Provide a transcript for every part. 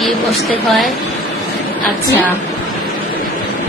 বিয়ে বসতে হয়। আচ্ছা,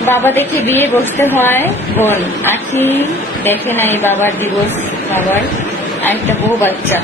বাবা দেখে বিয়ে বসতে হয়। বোন আখি দেখে নাই বাবার দিবস, বাবার একটা বউ বাচ্চা।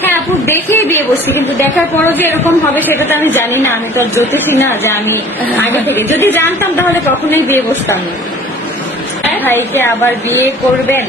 হ্যাঁ আপু, দেখেই বিয়ে বসছি, কিন্তু দেখার পরও যে এরকম হবে সেটা তো আমি জানি না। আমি তো আর জ্যোতিষী না যে আমি আগে থেকে যদি জানতাম তাহলে কখনোই বিয়ে বসতাম না। ভাইকে আবার বিয়ে করবেন?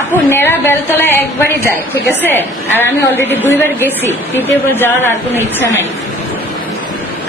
আপু নেড়া বেলতলায় একবারই যায়, ঠিক আছে, আর আমি অলরেডি 2বার গেছি, 3বার যাওয়ার আর কোনো ইচ্ছা নাই।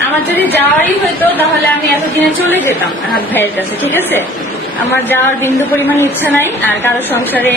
আমার যদি যাওয়ারই হইতো তাহলে আমি এতদিনে চলে যেতাম আহাত ভাইয়ের কাছে, ঠিক আছে। আমার যাওয়ার বিন্দু পরিমাণ ইচ্ছা নাই, আর কারো সংসারে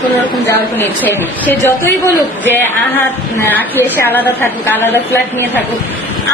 কোন রকম যাওয়ার কোনো ইচ্ছাই নেই। সে যতই বলুক যে আহাত আখি এসে আলাদা থাকুক, আলাদা ফ্ল্যাট নিয়ে থাকুক,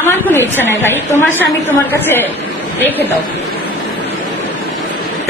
আমার কোনো ইচ্ছা নাই ভাই। তোমার স্বামী তোমার কাছে রেখে দাও।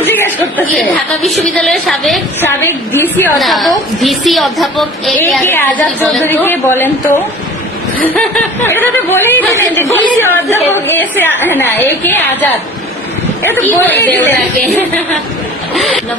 জিজ্ঞাসা করতেছে ঢাকা বিশ্ববিদ্যালয়ের সাবেক ডিসি অধ্যাপক ভিসি অধ্যাপক এ কে আজাদ চৌধুরীকে বলেন তো। এটা তো বলেই দিলেন যে ডিসি অধ্যাপক এ কে আজাদ, এটা তো বলেই দিলেন।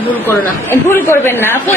ভুল করো না, ভুল করবেন না আপু,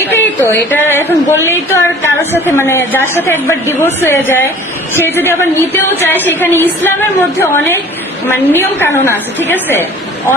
এটাই তো, এটা এখন বললেই তো আর কারোর সাথে, মানে যার সাথে একবার ডিভোর্স হয়ে যায় সে যদি আবার নিতেও চায়, সেখানে ইসলামের মধ্যে অনেক মানে নিয়ম কানুন আছে, ঠিক আছে,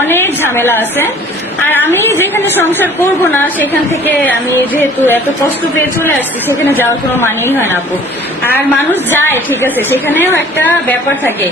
অনেক ঝামেলা আছে। আর আমি যেখানে সংসার করব না সেখান থেকে আমি যেহেতু এত কষ্ট পেয়ে চলে আসছি, সেখানে যাওয়ার কোনো মানেই হয় না আপু। আর মানুষ যায় ঠিক আছে, সেখানেও একটা ব্যাপার থাকে,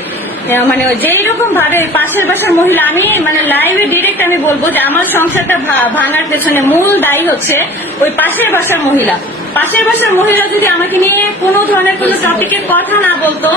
মানে যেই রকম ভাবে পাশের বাসার মহিলা, আমি মানে লাইভে ডিরেক্ট আমি বলবো যে আমার সংসারটা ভাঙার পেছনে মূল দায়ী হচ্ছে ওই পাশের বাসার মহিলা। পাশের বাসার মহিলা যদি আমাকে নিয়ে কোনো ধরনের কোনো টপিকে কথা না বলতো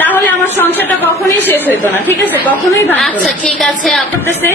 তাহলে আমার সংসারটা কখনোই শেষ হইতো না, ঠিক আছে, কখনোই ভাঙতো না। আচ্ছা ঠিক আছে, করতেছে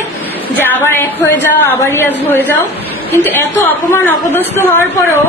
যে আবার এক হয়ে যাও, আবার ইয়াজ হয়ে যাও, কিন্তু এত অপমান অপদস্থ হওয়ার পরেও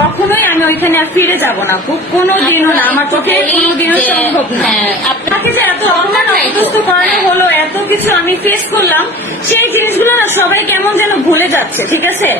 কখনোই আমি ওইখানে আর ফিরে যাব না, কোনোদিনও না, আমার পক্ষে কোনোদিনও সম্ভব না। আপনাকে যে এত অপমান অপদস্থ করানো হলো, এত কিছু আমি ফেস করলাম, সেই জিনিসগুলো না সবাই কেমন যেন ভুলে যাচ্ছে, ঠিক আছে।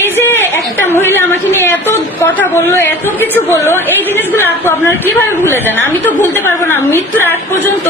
এই যে একটা মহিলা আমাকে নিয়ে এত কথা বললো, এত কিছু বললো, এই জিনিসগুলো আপু আপনারা কিভাবে ভুলে যান? আমি তো ভুলতে পারবো না, মৃত্যুর আগ পর্যন্ত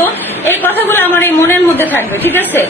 এই কথাগুলো আমার এই মনের মধ্যে থাকবে, ঠিক আছে,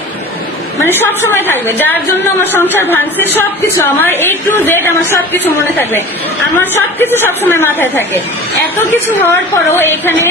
মানে সব সময় থাকবে। যার জন্য আমার সংসার ভাঙছে, সবকিছু আমার A to Z আমার সবকিছু মনে থাকবে, আমার সবকিছু সবসময় মাথায় থাকে। এত কিছু হওয়ার পরও এখানে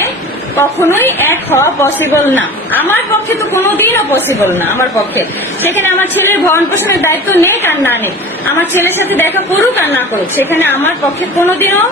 কখনোই এক হওয়া পসিবল না, আমার পক্ষে তো কোনোদিনও পসিবল না আমার পক্ষে। সেখানে আমার ছেলের ভরণ পোষণের দায়িত্ব নেই আর না নেই, আমার ছেলের সাথে দেখা করুক আর না করুক, সেখানে আমার পক্ষে কোনোদিনও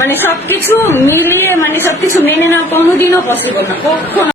মানে সবকিছু মিলিয়ে মানে সবকিছু মেনে নেওয়া কোনোদিনও পসিবল না, কখনো।